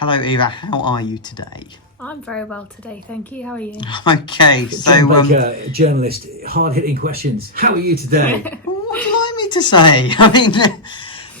Hello, Eva. How are you today? I'm very well today, thank you. How are you? Okay, so... John Baker, journalist, hard-hitting questions. How are you today? What would you like me to say? I mean,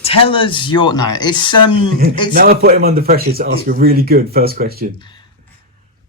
tell us your... No, it's... Now I put him under pressure to ask a really good first question.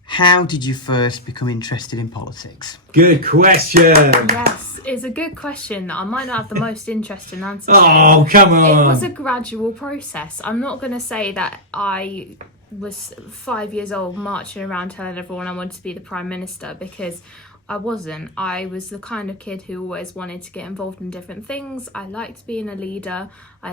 How did you first become interested in politics? Good question. Yes, it's a good question that I might not have the most interesting answer to. Oh, come on. It was a gradual process. I'm not going to say that I was 5 years old marching around telling everyone I wanted to be the Prime Minister, because I wasn't. I was the kind of kid who always wanted to get involved in different things. I liked being a leader. I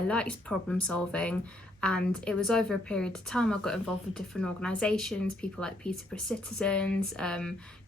liked problem solving. And it was over a period of time I got involved with different organisations, people like Peterborough Citizens,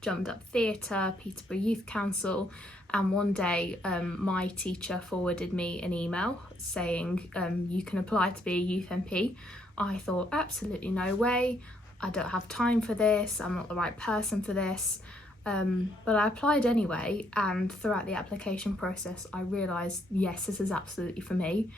Jumped Up Theatre, Peterborough Youth Council. And one day my teacher forwarded me an email saying, you can apply to be a Youth MP. I thought, absolutely no way. I don't have time for this. I'm not the right person for this. But I applied anyway. And throughout the application process, I realised, yes, this is absolutely for me.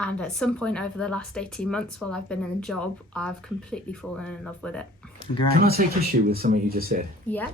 And at some point over the last 18 months while I've been in the job, I've completely fallen in love with it. Great. Can I take issue with something you just said? Yeah.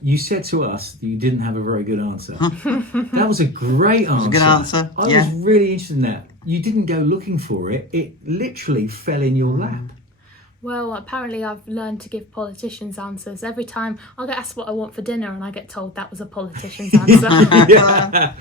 You said to us that you didn't have a very good answer. That was a great answer. It was a good answer, I yeah. was really interested in that. You didn't go looking for it. It literally fell in your lap. Well, apparently I've learned to give politicians answers. Every time I'll get asked what I want for dinner and I get told that was a politician's answer. Yeah.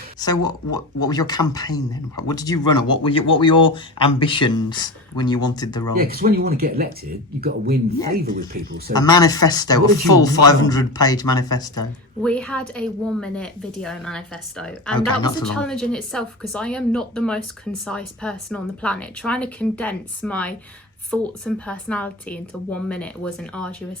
So what was your campaign then? What did you run on? What were your ambitions when you wanted the role? Yeah, because when you want to get elected, you've got to win favour with people. So A manifesto, What a did you full run? 500-page manifesto. We had a 1-minute video manifesto, and Okay, that not was a so long. challenge in itself, because I am not the most concise person on the planet. Trying to condense my thoughts and personality into 1 minute was an arduous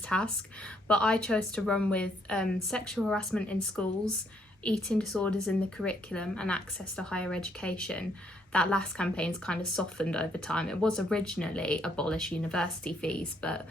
task, but I chose to run with sexual harassment in schools, eating disorders in the curriculum, and access to higher education. That last campaign's kind of softened over time. It was originally abolish university fees, but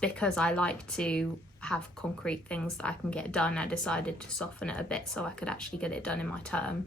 because I like to have concrete things that I can get done, I decided to soften it a bit so I could actually get it done in my term.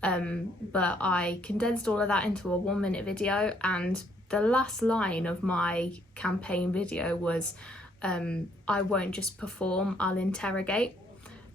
But I condensed all of that into a 1-minute video, and the last line of my campaign video was, I won't just perform, I'll interrogate.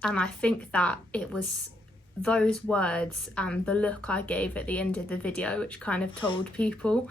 And I think that it was those words and the look I gave at the end of the video which kind of told people.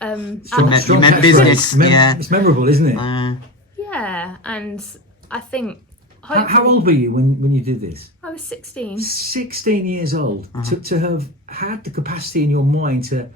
You meant business, yeah. It's memorable, isn't it? Yeah, and I think... How old were you when you did this? I was 16. 16 years old. To have had the capacity in your mind to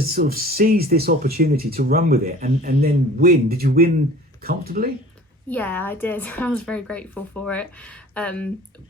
sort of seize this opportunity to run with it and then win. Did you win comfortably? Yeah, I did. I was very grateful for it.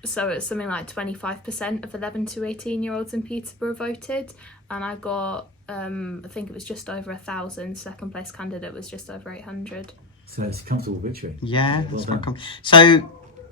So it's something like 25% of 11 to 18 year olds in Peterborough voted, and I got, I think it was just over 1,000. Second place candidate was just over 800. So it's a comfortable victory. Yeah. Well That's done. quite so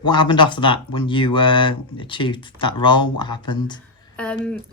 what happened after that when you achieved that role? What happened?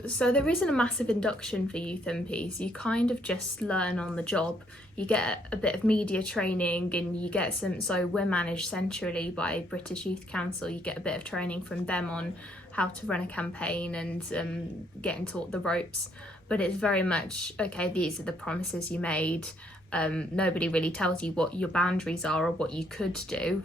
So there isn't a massive induction for youth MPs. You kind of just learn on the job. You get a bit of media training, and you get some, so we're managed centrally by British Youth Council. You get a bit of training from them on how to run a campaign and getting taught the ropes. But it's very much, okay, these are the promises you made. Nobody really tells you what your boundaries are or what you could do.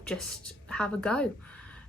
Just have a go.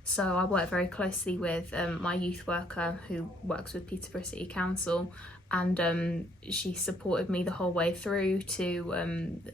So I work very closely with my youth worker who works with Peterborough City Council, and she supported me the whole way through to,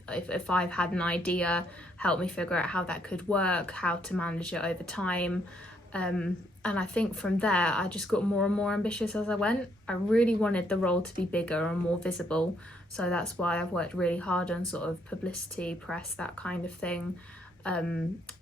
if I've had an idea, help me figure out how that could work, how to manage it over time. And I think from there, I just got more and more ambitious as I went. I really wanted the role to be bigger and more visible. So that's why I've worked really hard on sort of publicity, press, that kind of thing.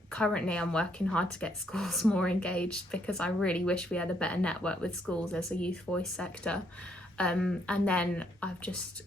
Currently I'm working hard to get schools more engaged, because I really wish we had a better network with schools as a youth voice sector. And then I've just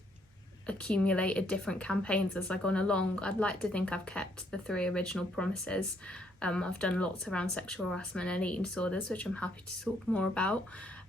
accumulated different campaigns as I've gone along. I'd like to think I've kept the 3 original promises. I've done lots around sexual harassment and eating disorders, which I'm happy to talk more about.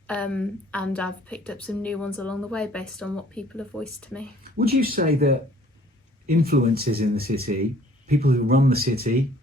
And I've picked up some new ones along the way based on what people have voiced to me. Would you say that influencers in the city, people who run the city,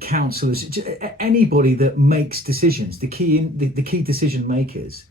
councillors, anybody that makes decisions, the key decision makers,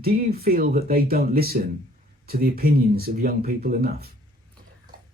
do you feel that they don't listen to the opinions of young people enough?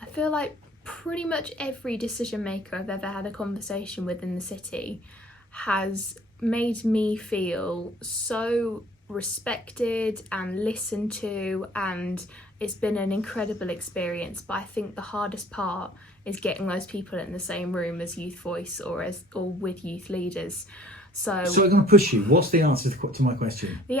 I feel like pretty much every decision maker I've ever had a conversation with in the city has made me feel so respected and listened to, and it's been an incredible experience. But I think the hardest part is getting those people in the same room as Youth Voice or with youth leaders. So I'm going to push you. What's the answer to my question? The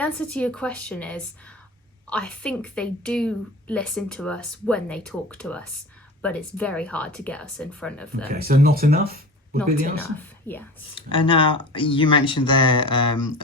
answer to your question is, I think they do listen to us when they talk to us, but it's very hard to get us in front of them. Okay, so not enough would Not be the enough, answer? yes. And you mentioned there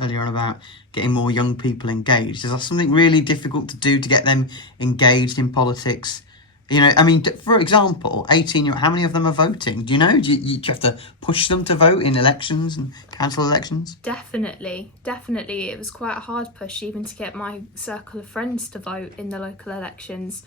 earlier on about getting more young people engaged. Is that something really difficult to do to get them engaged in politics? You know, I mean, for example, 18-year-old, how many of them are voting? Do you know? Do you have to push them to vote in elections and council elections? Definitely. It was quite a hard push even to get my circle of friends to vote in the local elections.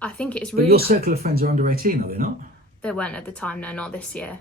I think it's But really... your circle of friends are under 18, are they not? They weren't at the time, no, not this year.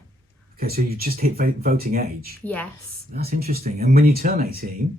Okay, so you've just hit voting age. Yes. That's interesting. And when you turn 18,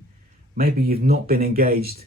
maybe you've not been engaged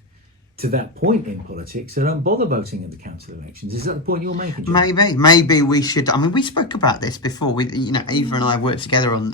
to that point in politics, so don't bother voting at the council elections. Is that the point you're making, John? Maybe we should. I mean, we spoke about this before. Eva and I worked together on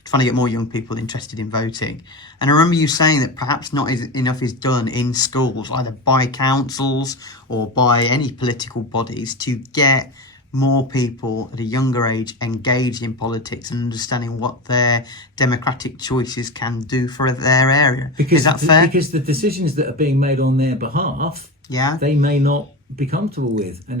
trying to get more young people interested in voting. And I remember you saying that perhaps not enough is done in schools, either by councils or by any political bodies, to get more people at a younger age engaged in politics and understanding what their democratic choices can do for their area. Is that fair? Because the decisions that are being made on their behalf, they may not be comfortable with. And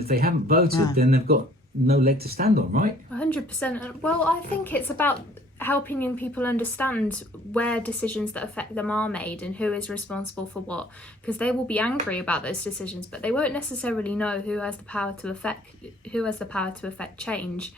if they haven't voted, then they've got no leg to stand on, right? 100%. Well, I think it's about helping young people understand where decisions that affect them are made and who is responsible for what, because they will be angry about those decisions, but they won't necessarily know who has the power to affect change.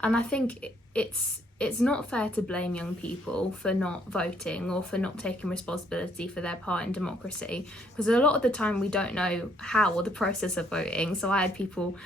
And I think it's not fair to blame young people for not voting or for not taking responsibility for their part in democracy, because a lot of the time we don't know how or the process of voting. So I had people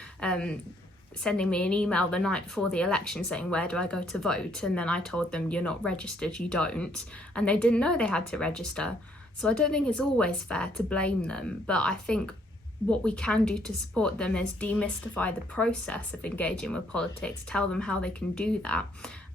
sending me an email the night before the election saying, where do I go to vote? And then I told them, you're not registered, you don't. And they didn't know they had to register. So I don't think it's always fair to blame them, but I think what we can do to support them is demystify the process of engaging with politics, tell them how they can do that,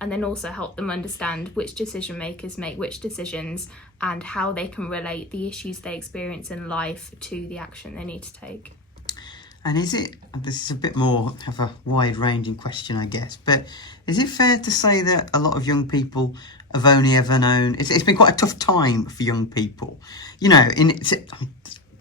and then also help them understand which decision makers make which decisions and how they can relate the issues they experience in life to the action they need to take. And this is a bit more of a wide-ranging question, I guess, but is it fair to say that a lot of young people have only ever known... It's been quite a tough time for young people. You know,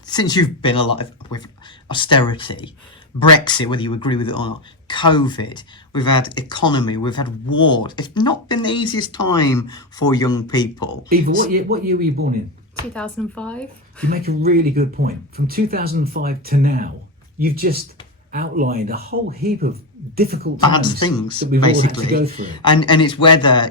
since you've been alive with austerity, Brexit, whether you agree with it or not, COVID, we've had economy, we've had wars. It's not been the easiest time for young people. Eva, what year were you born in? 2005. You make a really good point. From 2005 to now, you've just outlined a whole heap of difficult bad times things that we've basically all had to go through. And it's whether,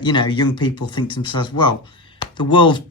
young people think to themselves, well, the world's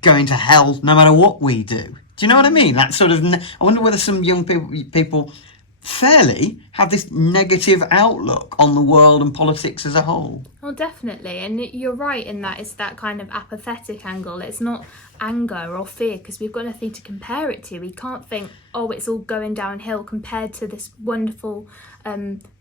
going to hell no matter what we do. Do you know what I mean? That sort of... I wonder whether some young people fairly have this negative outlook on the world and politics as a whole. Well, definitely, and you're right in that it's that kind of apathetic angle. It's not anger or fear, because we've got nothing to compare it to. We can't think, oh, it's all going downhill compared to this wonderful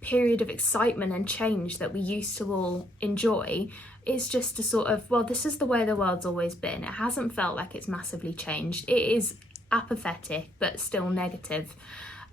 period of excitement and change that we used to all enjoy. It's just a sort of, well, this is the way the world's always been. It hasn't felt like it's massively changed. It is apathetic, but still negative.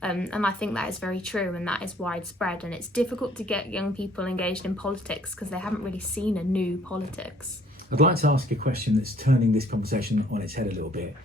And I think that is very true, and that is widespread, and it's difficult to get young people engaged in politics because they haven't really seen a new politics. I'd like to ask a question that's turning this conversation on its head a little bit.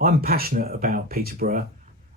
I'm passionate about Peterborough.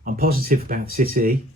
I'm positive about the city.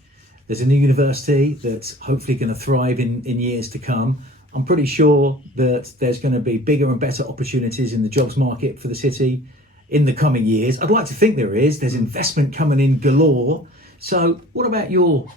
There's a new university that's hopefully going to thrive in years to come. I'm pretty sure that there's going to be bigger and better opportunities in the jobs market for the city in the coming years. I'd like to think there is. There's investment coming in galore. So what about your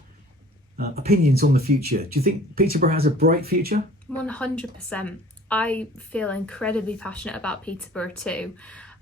opinions on the future? Do you think Peterborough has a bright future? 100%. I feel incredibly passionate about Peterborough too,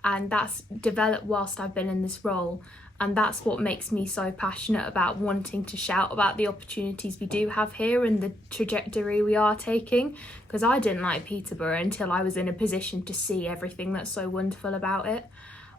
and that's developed whilst I've been in this role, and that's what makes me so passionate about wanting to shout about the opportunities we do have here and the trajectory we are taking, because I didn't like Peterborough until I was in a position to see everything that's so wonderful about it.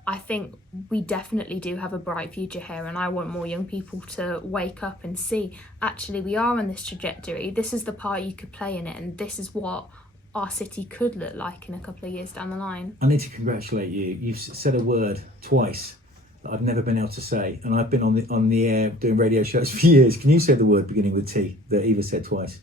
I think we definitely do have a bright future here, and I want more young people to wake up and see, actually, we are on this trajectory. This is the part you could play in it, and this is what our city could look like in a couple of years down the line. I need to congratulate you. You've said a word twice that I've never been able to say, and I've been on the air doing radio shows for years. Can you say the word beginning with T that Eva said twice?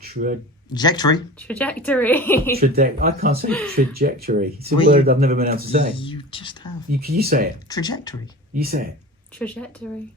Trajectory. I can't say trajectory. It's a word I've never been able to say. You just have. You say it. Trajectory. You say it. Trajectory.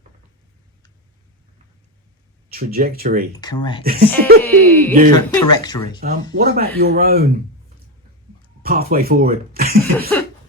Correct. Hey. Correctory. What about your own pathway forward?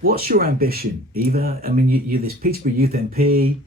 What's your ambition, Eva? I mean, you're this Peterborough Youth MP.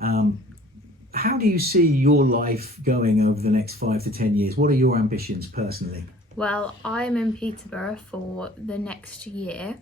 How do you see your life going over the next 5 to 10 years? What are your ambitions personally? Well, I'm in Peterborough for the next year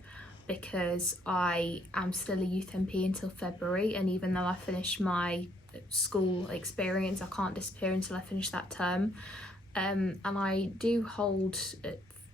because I am still a Youth MP until February, and even though I finish my school experience, I can't disappear until I finish that term. And I do hold,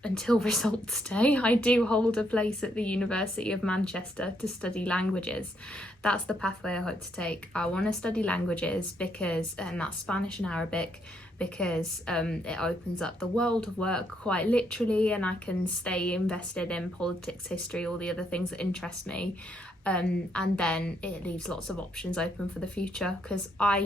until results day, I do hold a place at the University of Manchester to study languages. That's the pathway I hope to take. I want to study languages because, and that's Spanish and Arabic, because it opens up the world of work quite literally, and I can stay invested in politics, history, all the other things that interest me. And then it leaves lots of options open for the future, because I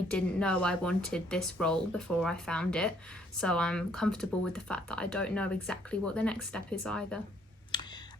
didn't know I wanted this role before I found it. So I'm comfortable with the fact that I don't know exactly what the next step is either.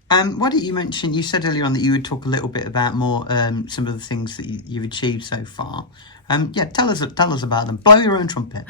Why don't you mention, you said earlier on that you would talk a little bit about more some of the things that you've achieved so far. Tell us about them. Blow your own trumpet.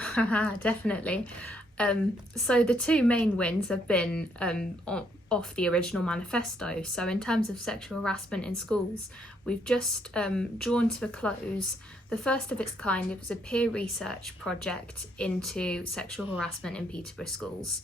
Definitely. So the two main wins have been off the original manifesto. So in terms of sexual harassment in schools, we've just drawn to a close the first of its kind. It was a peer research project into sexual harassment in Peterborough schools.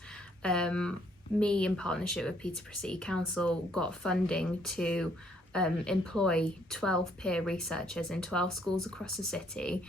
Me, in partnership with Peterborough City Council, got funding to employ 12 peer researchers in 12 schools across the city,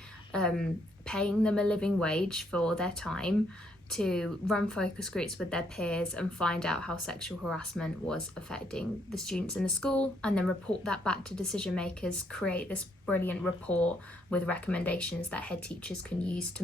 paying them a living wage for their time to run focus groups with their peers and find out how sexual harassment was affecting the students in the school, and then report that back to decision makers, create this brilliant report with recommendations that head teachers can use to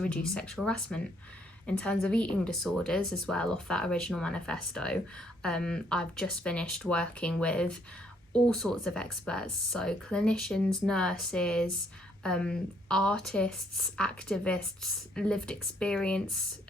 reduce sexual harassment. In terms of eating disorders as well, off that original manifesto, I've just finished working with all sorts of experts, so clinicians, nurses, artists, activists, lived experience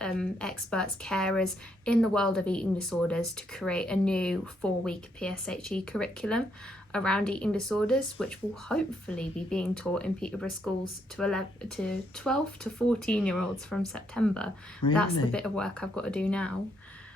experts, carers in the world of eating disorders to create a new 4-week PSHE curriculum around eating disorders, which will hopefully be being taught in Peterborough schools to 12 to 14-year-olds from September. Really? That's the bit of work I've got to do now.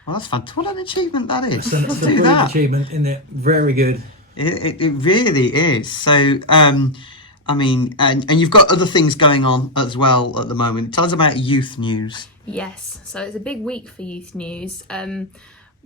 Well, that's fantastic. What an achievement that is. It's a brilliant achievement, isn't it? Very good. It really is. So, I mean, and you've got other things going on as well at the moment. Tell us about youth news. Yes, so it's a big week for youth news.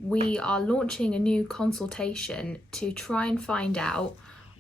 We are launching a new consultation to try and find out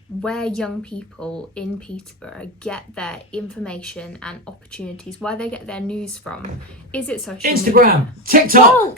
where young people in Peterborough get their information and opportunities, where they get their news from. Is it social Instagram, media? TikTok. Well,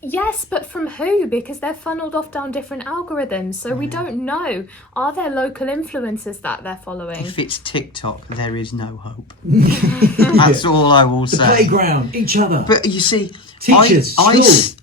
yes, but from who? Because they're funneled off down different algorithms, so we don't know. Are there local influencers that they're following? If it's TikTok, there is no hope. That's all I will say. The playground, each other. But you see, teachers,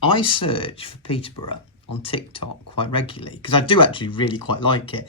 I search for Peterborough on TikTok quite regularly because I do actually really quite like it,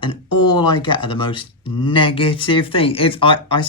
and all I get are the most negative things. It's I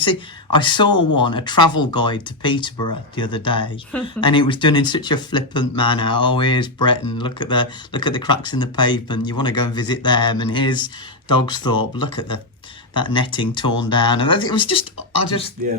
saw a travel guide to Peterborough the other day, and it was done in such a flippant manner. Oh, here's Bretton. Look at the cracks in the pavement. You want to go and visit them, and here's Dogsthorpe. Look at that netting torn down, and it was just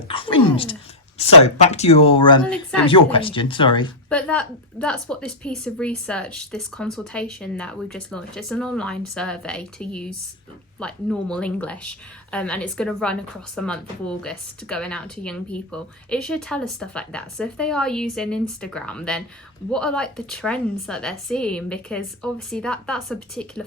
cringed. Yeah. So back to your it was your question. Sorry, but that's what this piece of research, this consultation that we've just launched. It's an online survey to use like normal English, and it's going to run across the month of August, going out to young people. It should tell us stuff like that. So if they are using Instagram, then what are like the trends that they're seeing? Because obviously that's a particular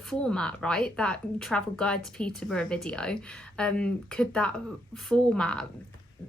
format, right? That travel guide to Peterborough video. Could that format,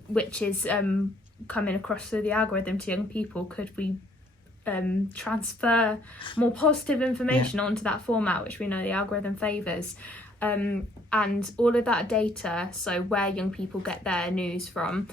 which is coming across through the algorithm to young people, could we transfer more positive information onto that format, which we know the algorithm favours. And all of that data, so where young people get their news from,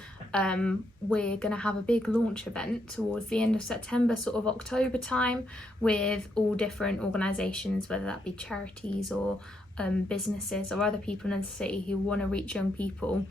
we're going to have a big launch event towards the end of September, sort of October time, with all different organisations, whether that be charities or businesses or other people in the city who want to reach young people,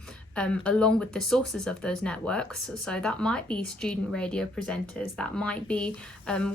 along with the sources of those networks. So that might be student radio presenters, that might be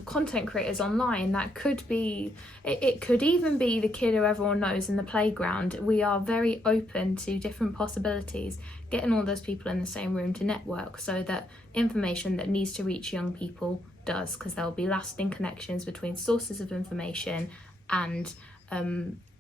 content creators online, that could be, it could even be the kid who everyone knows in the playground. We are very open to different possibilities, getting all those people in the same room to network so that information that needs to reach young people does, because there will be lasting connections between sources of information and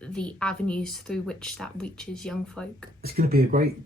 the avenues through which that reaches young folk. It's going to be a great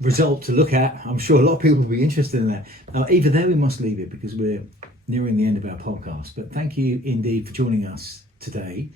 result to look at. I'm sure a lot of people will be interested in that. Now, Eva, there we must leave it because we're nearing the end of our podcast. But thank you indeed for joining us today.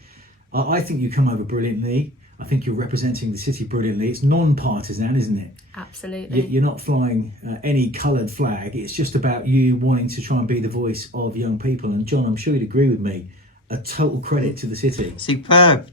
I think you come over brilliantly. I think you're representing the city brilliantly. It's non-partisan, isn't it? Absolutely. You're not flying any coloured flag. It's just about you wanting to try and be the voice of young people. And John, I'm sure you'd agree with me. A total credit to the city. Superb.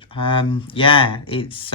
It's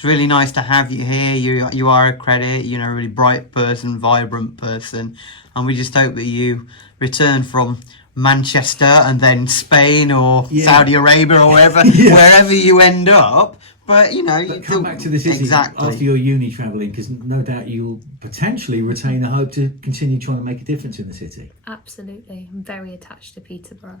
really nice to have you here. You are a credit. You know, a really bright person, vibrant person, and we just hope that you return from Manchester and then Spain or Saudi Arabia or wherever you end up. But you come back to the city after your uni travelling, because no doubt you'll potentially retain the hope to continue trying to make a difference in the city. Absolutely, I'm very attached to Peterborough.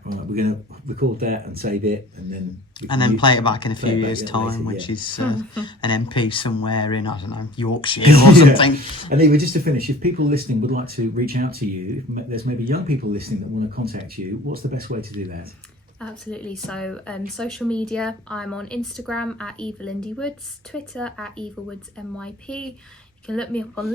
Right, we're going to record that and save it, and then play it back in a few years' time, which is an MP somewhere in, I don't know, Yorkshire or something. And Eva, just to finish, if people listening would like to reach out to you, if there's maybe young people listening that want to contact you, what's the best way to do that? Absolutely. So social media, I'm on Instagram at Eva Woods, Twitter at Eva Woods MYP. You can look me up on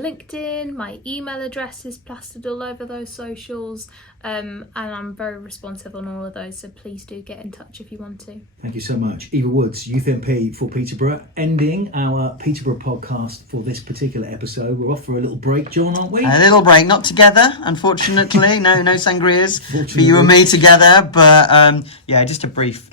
LinkedIn. My email address is plastered all over those socials, and I'm very responsive on all of those, so please do get in touch if you want to. Thank you so much. Eva Woods, Youth MP for Peterborough, ending our Peterborough podcast for this particular episode. We're off for a little break, John, aren't we? A little break, not together, unfortunately. no sangrias for you and me together, but just a brief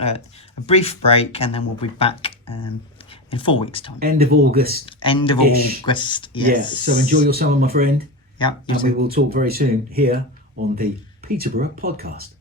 break, and then we'll be back in 4 weeks' time. End of August. August, yes. Yeah, so enjoy your summer, my friend. Yeah. And we will talk very soon here on the Peterborough Podcast.